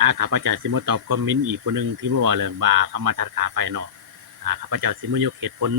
ข้าพเจ้าสิมาตอบคอมเมนต์อีกคนหนึ่งที่บอกเลยว่าเขามาตัดขาไฟเนาะข้าพเจ้าสิมายกเหตุผล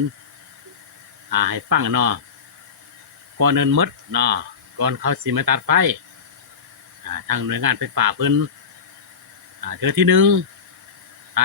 ให้ฟังเนาะก่อนเนินมดเนาะก่อนเขาสิมาตัดไฟทางหน่วยงานไฟฟ้าเพิ่นเทื่อที่หนึ่ง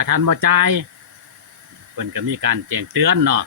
ท่านบ่จ่ายเพิ่นก็มีการแจ้งเตือนเนาะ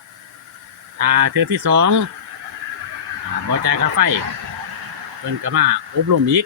ถ้าเทื่อที่สองบ่จ่ายค่าไฟเพิ่นก็มาอบรมอีก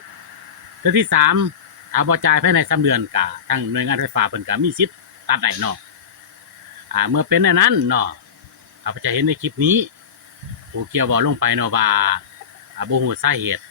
เทื่อที่สามถ้าบ่จ่ายภายใน3 เดือนก็ทางหน่วยงานไฟฟ้าเพิ่นก็มีสิทธิ์ตัดได้เนาะเมื่อเป็นอย่างนั้นเนาะข้าพเจ้าเห็นในคลิปนี้ผู้เกี่ยวบ่ลงไปเนาะว่าบ่ฮู้สาเหตุ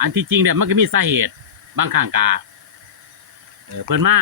อันที่จริงเนี่ยมันก็มีสาเหตุบางครั้งก็เพิ่นมา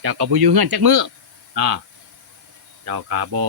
เจ้าก็บ่อยู่เฮือนจักมื้อเจ้าก็บ่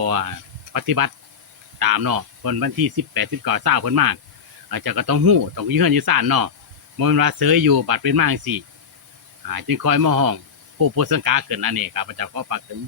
ปฏิบัติตามเนาะเพิ่นวันที่18 19 20เพิ่นมาเจ้าก็ต้องฮู้ต้องอยู่เฮือนอยู่ศาลเนาะบ่แม่นว่าเสยอยู่บัดเป็นมาจังซี่จึงคอยมาห้องผู้โพสต์สังกาขึ้นอันนี้ข้าพเจ้าขอฝากถึง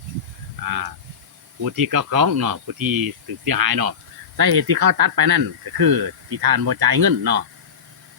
ผู้ที่เกี่ยวข้องเนาะผู้ที่ถูกเสียหายเนาะสาเหตุที่เขาตัดไปนั่นก็คือที่ทานบ่จ่ายเงินเนาะ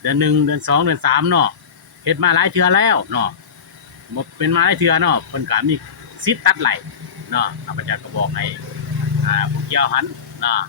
เดือน1เดือน2เดือน3เนาะเฮ็ดมาหลายเทื่อแล้วเนาะบ่เป็นมาหลายเทื่อเนาะเพิ่นก็มีสิทธิ์ตัดไหลเนาะข้าพเจ้าก็บอกให้ผู้เกี่ยวหันเนาะ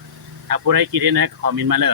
ถ้าผู้ใดคิดเห็นให้คอมเมนต์มาเลย